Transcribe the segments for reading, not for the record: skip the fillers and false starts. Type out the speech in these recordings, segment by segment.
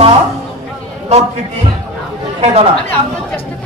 মা লক্ষ্মীটি খেদো না,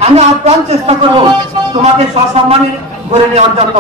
আমি আপ্রাণ চেষ্টা করবো তোমাকে সসম্মানে ঘুরে নেওয়ার জন্য।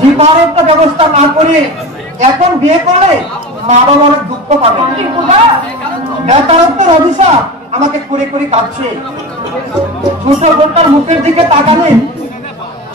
জীবনের ব্যবস্থা না করে এখন বিয়ে করলে মা বাবা অনেক দুঃখ পাবে। বেকারত্বের অভিশাপ আমাকে করে করে কাঁদছে। ছোট বোনটার মুখের দিকে তাকালে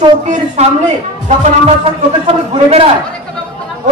চোখের সামনে যখন আমরা সব চোখের সামনে ঘুরে বেড়াই,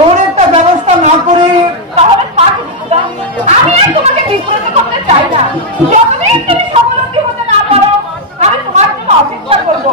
ওর একটা ব্যবস্থা না করে তাহলে আমি আর তোমাকে বিব্রত করতে চাই না। যতদিন তুমি স্বাবলম্বী হতে না পারো আমি তোমার জন্য অপেক্ষা করবো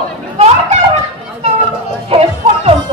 শেষ পর্যন্ত।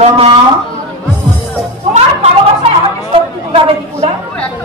রমা, তোমার ভালোবাসায় আমাকে শক্তি যোগাবে দীপুদা।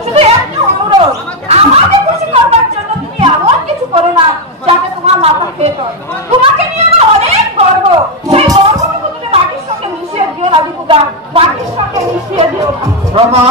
শুধু একটা অনুরোধ, আমাকে খুশি করবার জন্য তুমি এমন কিছু করো না যাতে তোমার মাথা খেয়ে যায়। তোমাকে নিয়ে আমার অনেক গর্ব, সেই গর্বটুকু তুমি মাটির সঙ্গে মিশিয়ে দিও না দীপুদা, মাটির সঙ্গে মিশিয়ে দিও না। রমা,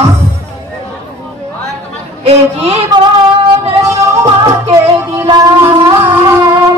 এ জীবন তোমাকে দিলাম,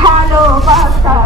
ভালোবাসা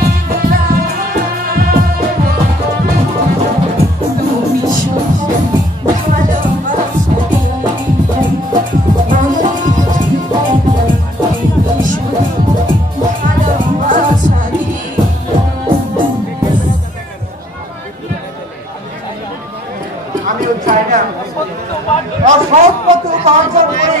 উপার্জন করে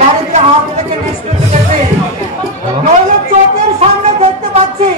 গাড়িতে হাত থেকে নিষ্কৃতি দেবে। নইলে চোখের সামনে দেখতে পাচ্ছি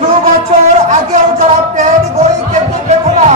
2 বছর আগেও যারা পেট গড়ি খেতে পেত না,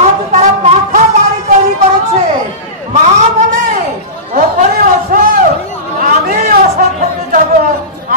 আজ তারা পাখা বাড়ি তৈরি করেছে। মা বলে ওপরে অসৎ, আমি অসৎ হতে যাব,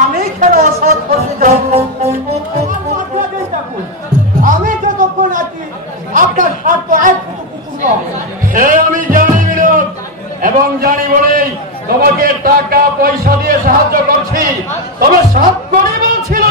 আমি কেন অসৎ হতে যাব? আমি যতক্ষণ আছি আপনার স্বার্থ আমি জানি বিনোদ, এবং জানি বলেই তোমাকে টাকা পয়সা দিয়ে সাহায্য করছি। তবে সাত গরিব ছিল,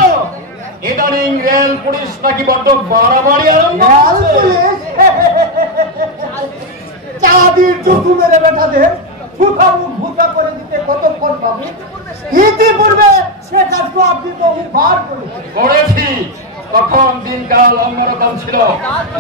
ইদানিং রেল পুলিশ নাকি বড্ড বাড়াবাড়ি আরম্ভ করেছে। চাঁদির চুটু মেরে বেটাদের ফুটা মুখ ভুটা করে দিতে কতক্ষণ পাবে? ইতিপূর্বে সে কাজকে আপনি বহুবার করেছি। তখন দিনকাল অন্যরকম ছিল,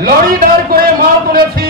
লরি দাঁড় করে মাল তুলেছি,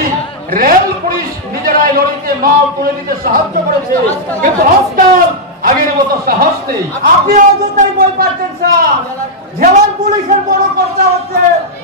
রেল পুলিশ নিজেরাই লরিতে মাল তুলে দিতে সাহায্য করেছে। কিন্তু আজকাল আগের মতো সাহস নেই। আপনি অযথাই বই পাচ্ছেন স্যার, যেমন পুলিশের বড় কথা হচ্ছে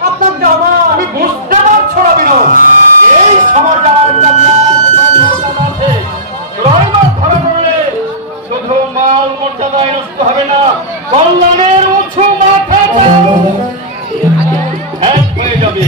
আপনার জামা। আমি বুঝতে পারছো না বিনোদ, এই সমাজে আমার একটা মর্যাদা আছে। ড্রাইভার ধরা পড়লে শুধু মাল মর্যাদায় নষ্ট হবে না, কল্যাণের উঁচু মাথা হয়ে যাবে।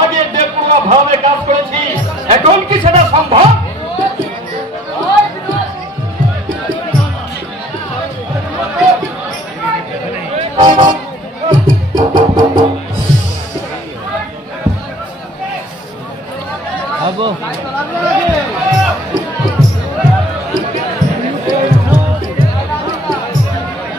আগে বেপরোয়া ভাবে কাজ করেছি, এখন কি সেটা সম্ভব?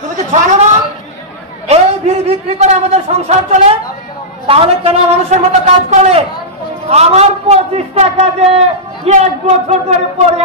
তুমি কি জানো না এই বিড়ি বিক্রি করে আমাদের সংসার চলে? তাহলে কেন মানুষের মতো কাজ করে? আমার 25 টাকা দিয়ে 1 বছর ধরে পড়ে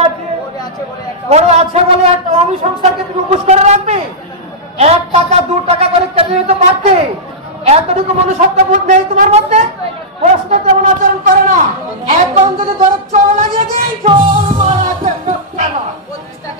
আছে বলে একটা অভিসংসারকে তুমি উপোস করে রাখবে? 1 টাকা 2 টাকা করে কেটে নিতে পারতে? এতটুকু মনুষ্যত্ব বোধ নেই তোমার মধ্যে? প্রশ্ন তেমন আচরণ করে না। এখন যদি ধরো চোর লাগিয়ে দিই, চোর মারা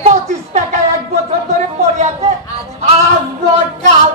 25 টাকা 1 বছর ধরে পড়ে আছে, আজ নয় কাল,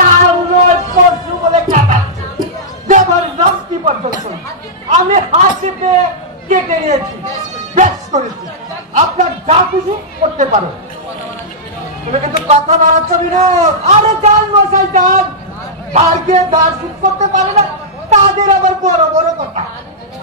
কাল নয় পরশু বলে কাটাচ্ছে। জবরদস্তি পর্যন্ত আমি হাসি পেয়ে কেটে নিয়েছি, বেশ করেছি। আপনার যা খুশি করতে পারো। তুমি কিন্তু কথা বাড়াচ্ছ বিনোদ। আরে যান মশাই যান, ভাগ্যে দাঁড় শুট করতে পারে না তাদের আবার বড় বড় কথা।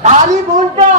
খালি ভুলটা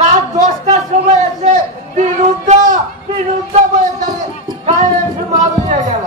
রাত 10টার সময় এসে বিরুদ্ধা বয়ে যাবে, গায়ে এসে মাল নিয়ে গেল।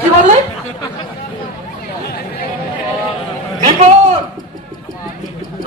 কি বললি?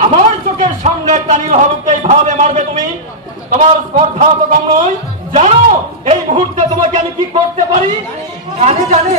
আমার চোখের সামনে একটা নির্ভাবককে এইভাবে মারবে তুমি? তোমার স্পর্ধা তো কম নয়। জানো এই মুহূর্তে তোমাকে আমি কি করতে পারি? জানি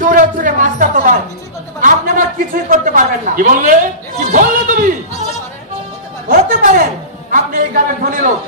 চোরে চোরে মাছটা তো ভাই, আপনি আমার কিছুই করতে পারবেন না। কি বললে তুমি? হতে পারেন আপনি এই গ্রামের ধনী লোক,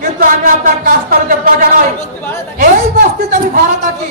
কিন্তু আমি আপনার কাজ করতে প্রজা নয়। এই বস্তিতে আমি ভাড়া থাকি,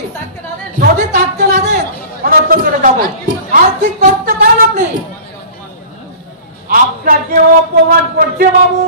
যদি থাকতে না দেন অনর্থ চলে যাবো। আর কি করতে পারেন আপনি? আপনাকে অপমান করছে বাবু,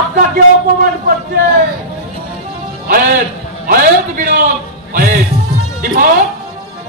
আপনাকে অপমান করছে।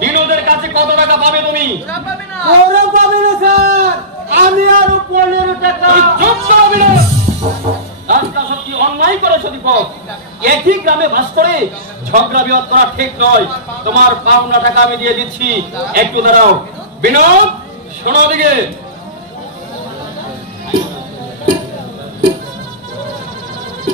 বিনোদের কাছে কত টাকা পাবে তুমি? পাবে না স্যার, আমি আরো 15 টাকা। অন্যায় করেছো দীপক, একই গ্রামে বাস করে ঝগড়া বিবাদ করা ঠিক নয়। তোমার পাওনা টাকা আমি দিয়ে দিচ্ছি, একটু দাঁড়াও। বিনোদ শোনো দিকে,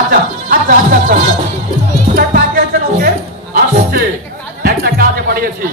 আচ্ছা আচ্ছা আচ্ছা আচ্ছা আসছে, একটা কাজে পাঠিয়েছি।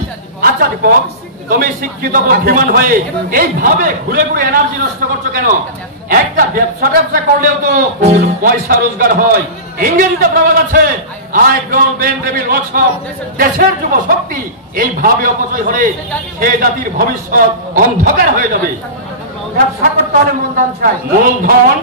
আচ্ছা দীপক, তুমি শিক্ষিত বুদ্ধিমান হয়ে এইভাবে ঘুরে ঘুরে এনার্জি নষ্ট করছো কেন? একটা ব্যবসা করলেও তো পয়সা রোজগার হয়। ইংরেজিতে প্রবাদ আছে, I grown Ben devil workshop. দেশের যুব শক্তি এইভাবে অপচয় হলে সে জাতির ভবিষ্যৎ অন্ধকার হয়ে যাবে। ব্যবসা করতে হলে মূলধন চাই। মূলধন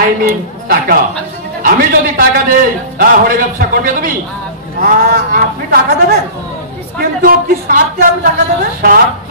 আই মিন টাকা। আমি যদি টাকা দেই তাহলে ব্যবসা করবে তুমি? আপনি টাকা দেবেন, কিন্তু কি স্বার্থে আপনি টাকা দেবেন? স্বার্থ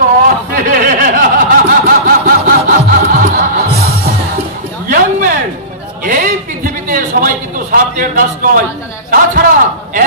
স্বার্থের দাস নয়। তাছাড়া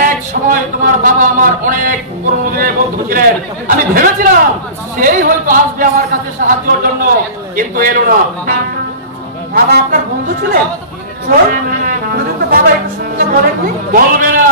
এক সময় তোমার বাবা আমার অনেক পুরনো দিনের বন্ধু ছিলেন। আমি ভেবেছিলাম সেই হয়তো আসবে আমার কাছে সাহায্যের জন্য, কিন্তু এলো না। বাবা আপনার বন্ধু ছিলেন? বাবা একটু শুনতে বলেননি? বলবে না,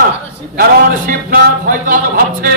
কারণ শিবনাথ হয়তো আরো ভাবছে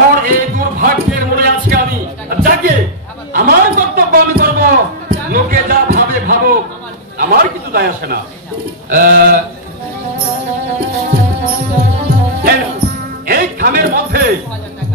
ওর এই দুর্ভাগ্যের মূলে আজকে আমি। যাকে আমার কর্তব্য আমি করবো, লোকে যা ভাবে ভাবুক, আমার কিছু দায় আসে না। এই খামের মধ্যে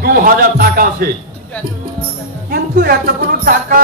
2000 টাকা আছে। কিন্তু এতগুলো টাকা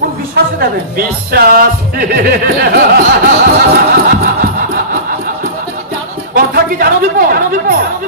কোন বিশ্বাসে দেবেন? বিশ্বাস কথা কি জানো দিব?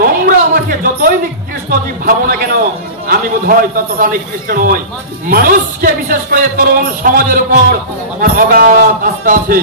তোমরা আমাকে যতই নিকৃষ্ট জীব ভাবো না কেন, আমি বোধ হয় ততটা নিকৃষ্ট নই। মানুষকে বিশেষ করে তরুণ সমাজের উপর আমার অগাধ আস্থা আছে।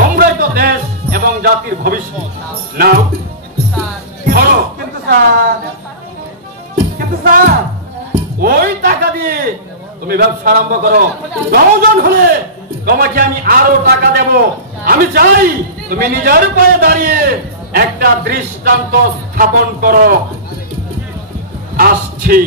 তোমরাই তো দেশ এবং জাতির ভবিষ্যৎ। নাও ধরো। কিন্তু স্যার ওই টাকা দিয়ে তুমি ব্যবসা আরম্ভ করো। প্রয়োজন হলে তোমাকে আমি আরো টাকা দেব। আমি চাই তুমি নিজের পায়ে দাঁড়িয়ে একটা দৃষ্টান্ত স্থাপন করো। আসছি।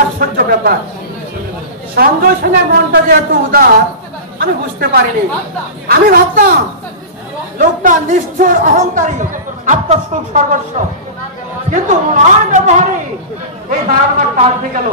আশ্চর্য ব্যাপার, সঞ্জয় সেনের মনটা যে এত উদার আমি বুঝতে পারিনি। আমি ভাবতাম লোকটা নিষ্ঠুর, অহংকারী, আত্মসুখ সর্বস্ব, কিন্তু ওনার ব্যবহারে এই ধারণা পাল্টে গেল।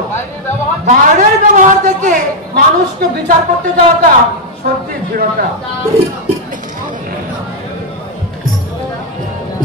বাইরের ব্যবহার থেকে মানুষকে বিচার করতে যাওয়াটা সত্যি দৃঢ়তা।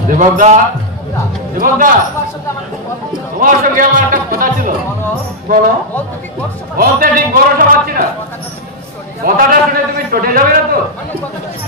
দেবদা, দেবদা, তোমার সঙ্গে আমার একটা কথা ছিল। বলো। বলতে ঠিক ভরসা পাচ্ছি না। কথাটা শুনে তুমি চটে যাবে না তো?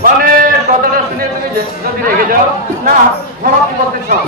মানে কথাটা শুনে তুমি যদি রেখে যাও? না, বলো কি বলতে চাও?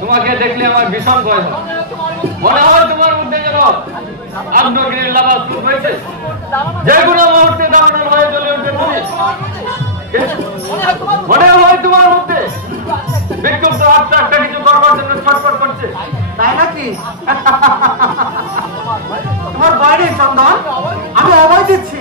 তোমাকে দেখলে আমার ভীষণ ভয় হয়। মনে হয় তোমার মধ্যে যেন আগ্নেয়গিরির লাভা শুরু হয়েছে, যে কোনো মুহূর্তে দাবানল হয়ে চলে উঠবে তুমি। মনে হয় তোমার মধ্যে বিক্ষুব্ধ আত্মা একটা কিছু করবার জন্য ছটফট করছে, তাই নাকি? তোমার বাইরে চন্দন, আমি অভয় দিচ্ছি,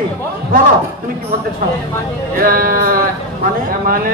বলো তুমি কি বলতে চাও? মানে মানে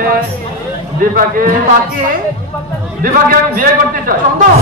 দীপাকে তাকে আমি বিয়ে করতে চাই। চন্দন,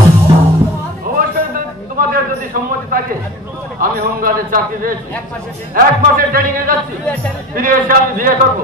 অবশ্যই তোমাদের যদি সম্মতি থাকে। আমি হোমগার্ডের চাকরি পেয়েছি, 1 মাসের ট্রেনিং এ যাচ্ছি, ফিরে এসে আমি বিয়ে করবো।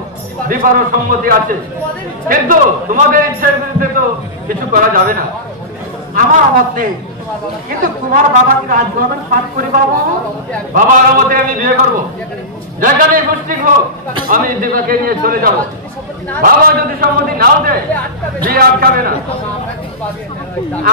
দীপারও সম্মতি আছে, কিন্তু তোমাদের ইচ্ছের বিরুদ্ধে তো কিছু করা যাবে না। আমার অমত নেই, কিন্তু তোমার বাবাকে রাজ করবেন পাঠ করি বাবু। বাবার মতে আমি বিয়ে করবো, যেখানে পুষ্টিক হোক আমি দীপাকে নিয়ে চলে যাব। বাবা যদি সম্মতি নাও দেয়, বিয়ে আটকাবে না।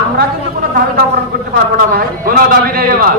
আমরা কিন্তু কোনো দাবি দাবরণ করতে পারবো না ভাই। কোনো দাবি নেই আমার,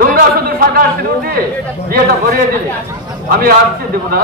তোমরা শুধু সাদা সিঁদুর দিয়ে বিয়েটা ভরিয়ে দিলে। আমি আসছি দেবদা,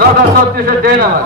9:36 ট্রেন আমার,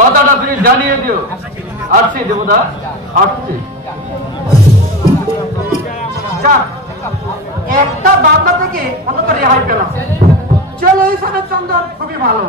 কথাটা তুমি জানিয়ে দিও। আসছি দেবদা, আসছি। যাক, একটা বান্দা থেকে অন্তত রেহাই পেলাম। চলো হিসাবে চন্দন খুবই ভালো,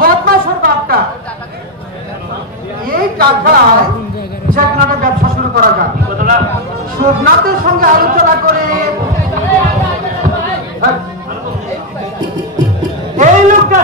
বদমাশের বাপটা। এই টাকায় যেখানে ব্যবসা শুরু করা যায়, সোমনাথের সঙ্গে আলোচনা করে এই লোকটা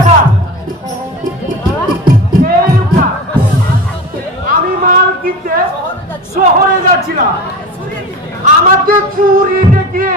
আমি মাল কিনতে শহরে যাচ্ছিলাম, আমাকে চুরি দেখিয়ে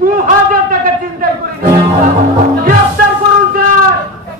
2000 টাকা চিন্তাই করে গ্রেফতার করুন স্যার,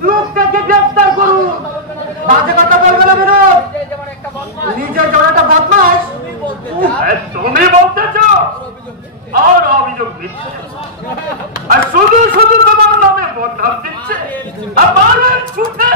লোকটাকে গ্রেফতার করুন। বাজে কথা বলবে না বিনোদ, নিজের জনটা বদমাস। তুমি বলতেছ আর অভিযোগ দিচ্ছে, আর শুধু শুধু তোমার নামে বদনাম দিচ্ছে। আমার ছুটে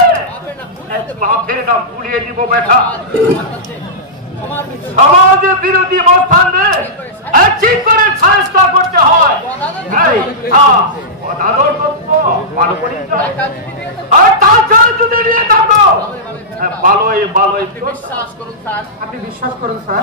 বাপের নাম ভুলিয়ে দিব বেটা। সমাজে বিরোধী অবস্থান ঠিক করে সাহায্য করতে হয়। আর তাছাড়া যদি নিয়ে থাকো ভালোই ভালোই বিশ্বাস করুন স্যার। আপনি বিশ্বাস করুন স্যার,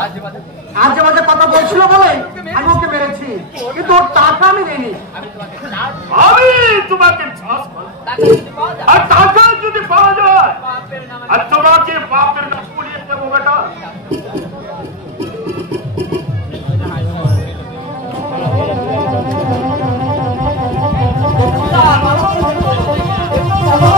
আজে বাজে কথা বলছিল বলে আমি ওকে মেরেছি, কিন্তু ওর টাকা আমি নেইনি। আমি তোমাকে আর টাকা যদি পাওয়া যায় আর তোমাকে বাপের নাম পুড়িয়ে দেবো বেটা।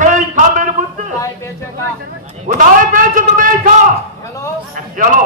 আছে এই খামের মধ্যে? কোথায় পেয়েছো তুমি এই খাম? চলো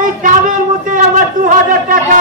এই কামের মধ্যে আমার 2000 টাকা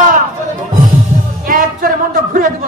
একচরে মনটা ঘুরে দিব।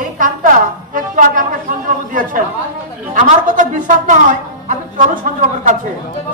এই কামটা একটু আগে আমাকে সঞ্জয়বাবু দিয়েছেন। আমার কথা বিশ্বাস না হয় আপনি চলুন সঞ্জয়বাবুর কাছে।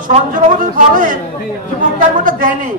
সঞ্জয়বাবু যদি বলেন যে মুখটার মধ্যে দেয়নি।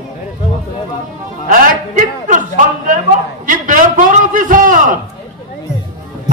কিন্তু সঞ্জয় বাবু কি ব্যাপার অফিসার?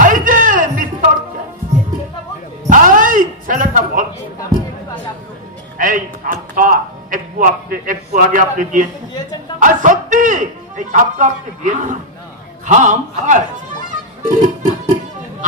এই যে মিস্টার এই ছেলেটা বলছে এই কাপটা একটু আগে আপনি দিয়েছেন, আর সত্যি এই কাপটা আপনি দিয়েছেন? খাম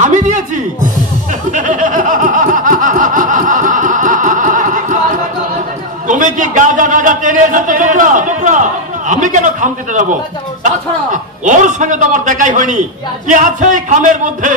আমি দিয়েছি। তুমি কি গাজা গাজা টেনে এসেছো? আমি কেন খাম দিতে যাবো? তাছাড়া ওর সঙ্গে তো আমার দেখাই হয়নি। কি আছে এই খামের মধ্যে?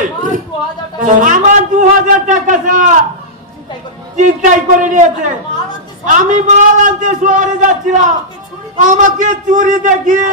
আমার 2000 টাকা চিন্তাই করে নিয়েছে। আমি মাল আনতে শহরে যাচ্ছিলাম, আমাকে চুরি দেখিয়ে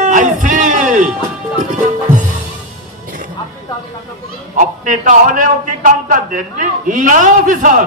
আপনি তাহলে ওকে কামটা দেননি? না অফিসার,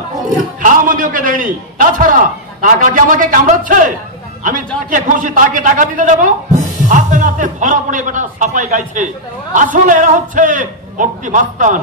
খাম আমি ওকে দেয়নি। তাছাড়া টাকা কি আমাকে কামড়াচ্ছে? আমি যাকে খুশি তাকে টাকা দিতে যাবো? হাতে নাতে ধরা পড়ে বেটা সাপাই গাইছে। আসলে এরা হচ্ছে ভক্তি মাস্তান।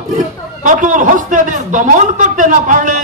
কঠোর হস্তেদের দমন করতে না পারলে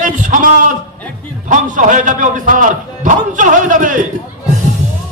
এই সমাজ একদিন ধ্বংস হয়ে যাবে অফিসার, ধ্বংস হয়ে যাবে।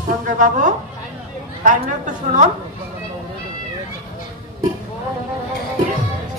সঞ্জয় বাবু তাইলে তো শুনুন।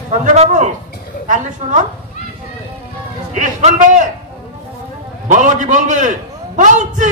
সঞ্জয় বাবু তাইলে শুনুন। কি শুনবে? বলো কি বলবে? বলছি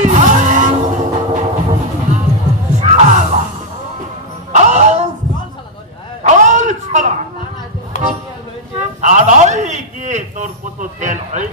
গিয়ে তোর কত তেল হয়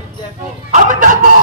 আমি দেখবো।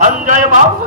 সঞ্জয় বাবু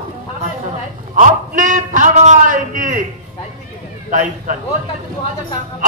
আপনি থানায় গিয়ে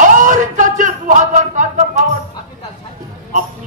আর কাছে 2000 টাকা পাওয়ার আপনি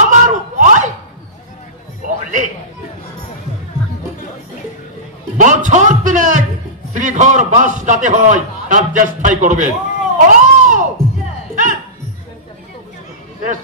আমার ওয়াইফ বলে বছর তিনেক শ্রীঘর বাস যাতে হয় তার চেষ্টাই করবে। ও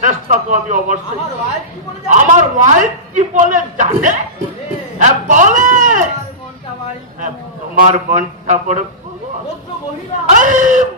চেষ্টা তো আমি অবশ্যই। আমার ওয়াইফ কি বলে জানে? হ্যাঁ বলে তোমার মনটা বড়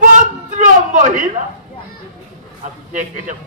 ভদ্র মহিলা। আমি দেখে দেব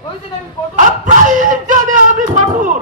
আমি কঠোর।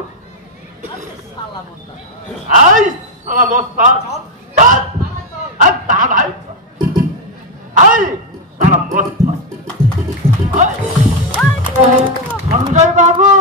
সঞ্জয় বাবু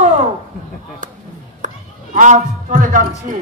আজ চলে যাচ্ছি।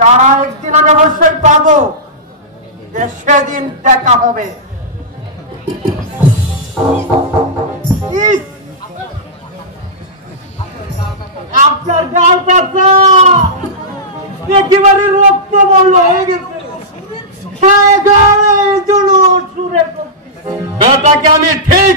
যারা একদিন আমি অবশ্যই পাবো, সেদিন দেখা হবে। আপনার গালটা একেবারে রক্ত বন্ধ হয়ে গেছে। বেটাকে আমি ঠিক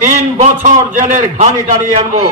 3 বছর জেলের ঘানি টানিয়ে আনবো।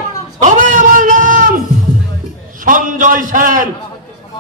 তবে আমার নাম সঞ্জয় সেন।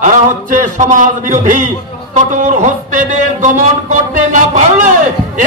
এরা হচ্ছে সমাজ বিরোধী। কঠোর হস্তেদের দমন করতে না পারলে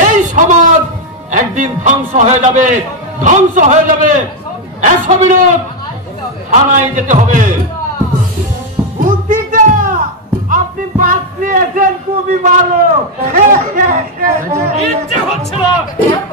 এই সমাজ একদিন ধ্বংস হয়ে যাবে, ধ্বংস হয়ে যাবে। এসব বিরোধ থানায় যেতে হবে। বুদ্ধিটা আপনি বাঁচিয়েছেন খুবই ভালো। ইচ্ছে হচ্ছে না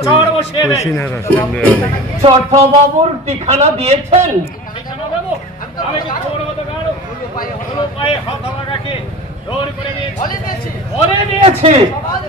চড় বসিয়ে দেয়। ছোট বাবুর ঠিকানা দিয়েছেন?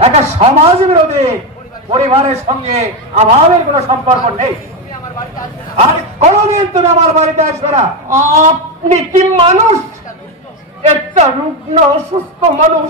একটা সমাজ বিরোধী পরিবারের সঙ্গে আমাদের কোনো সম্পর্ক নেই। আর কোনদিন তুমি আমার বাড়িতে আসবে না। আপনি কি মানুষ? একটা রুগ্ন অসুস্থ মানুষ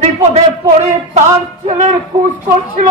বিপদে পড়ে তার ছেলের খোঁজ করছিল।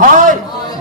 ভাই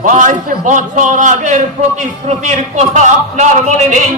22 বছর আগের প্রতিশ্রুতির কথা আপনার মনে নেই?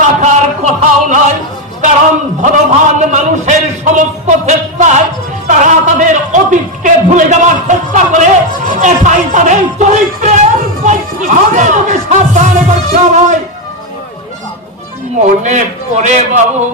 টাকার কথাও নয়, কারণ ধনবান মানুষের সমস্ত চেষ্টায় তারা তাদের অতীতকে ভুলে যাওয়ার চেষ্টা করে। এটাই তাদের চরিত্রের সাবধানে করতে হয়। মনে পড়ে বাবু,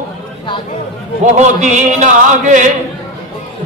বহুদিন আগে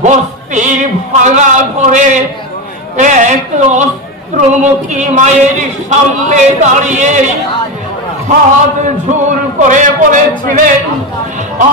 বস্তি পীর ভাঙা ঘরে এক অস্ত্রমুখী মায়ের সামনে দাঁড়িয়ে হাত ঝুর করে বলেছিলেন,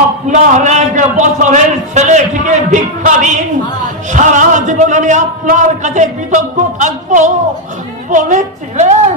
আপনার 1 বছরের ছেলেটিকে ভিক্ষা দিন, সারা জীবন আমি আপনার কাছে কৃতজ্ঞ থাকবো বলেছিলেন।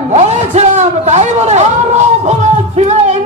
তাই বলে আরো বলেছিলেন,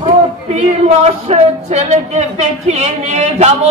প্রতি মাসে ছেলেকে দেখিয়ে নিয়ে যাব,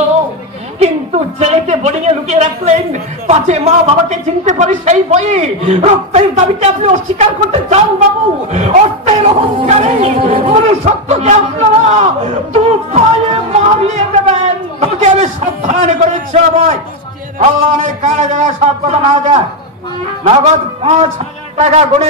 কিন্তু ছেলেকে বোর্ডিং এ লুকিয়ে রাখলেন, পাছে মা বাবাকে চিনতে পারে সেই ভয়ে। রক্তের দাবিকে আপনি অস্বীকার করতে চান বাবু? অর্থের অহংকারে মনুষ্যত্বকে আপনারা দু পায়ে মারিয়ে দেবেন। তোমাকে আমি সাবধান করেছি ভাই, অনেক কানে যেন সব কথা না যায়। নগদ 5,000 টাকা গুনে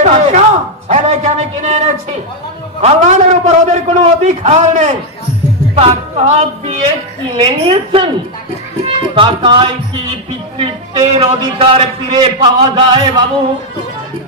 ছেলেকে আমি কিনে এনেছি। কল্যাণের উপর ওদের কোনো অধিকার নেই। টাকা দিয়ে কিনে নিয়েছেন? টাকায় কি পিতৃত্বের অধিকার ফিরে পাওয়া যায় বাবু?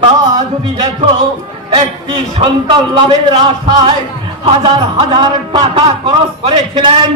তা যদি দেখো, একটি সন্তান লাভের আশায় হাজার হাজার টাকা খরচ করেছিলেন,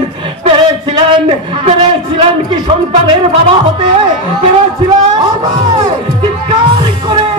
পেরেছিলেন কি সন্তানের বাবা হতে পেরেছিলেন? চিৎকার করে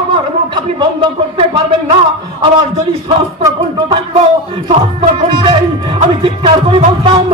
আমার মুখ আপনি বন্ধ করতে পারবেন না। আমার যদি সহস্র কণ্ঠ থাকতো, সহস্র কণ্ঠেই আমি চিৎকার করে বলতাম,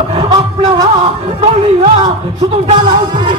আপনারা বলিরা শুধু ডালা উপরে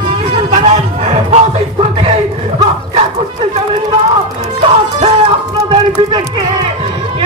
জানেন, প্রতিষ্ঠা থেকে রক্ষা করতে জানেন না। তাতে আপনাদের বিবেকে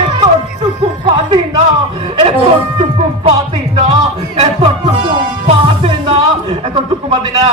এতটুকু বাদে না, এতটুকু বাদে না, এতটুকু বাদে না, এতটুকু বাদে না।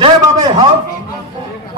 যেভাবে হোক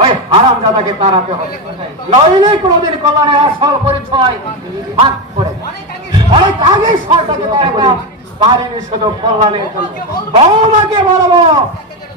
ওই হারামজাদাকে তাড়াতে হবে, নইলে কোনদিন কল্যাণের আসল পরিচয় ভাগ করে। অনেক আগে সরকারকে তাড়াতাম পারেনি শুধু কল্যাণের জন্য। বৌমাকে বলবো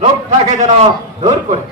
লোকটাকে যেন দূর করে।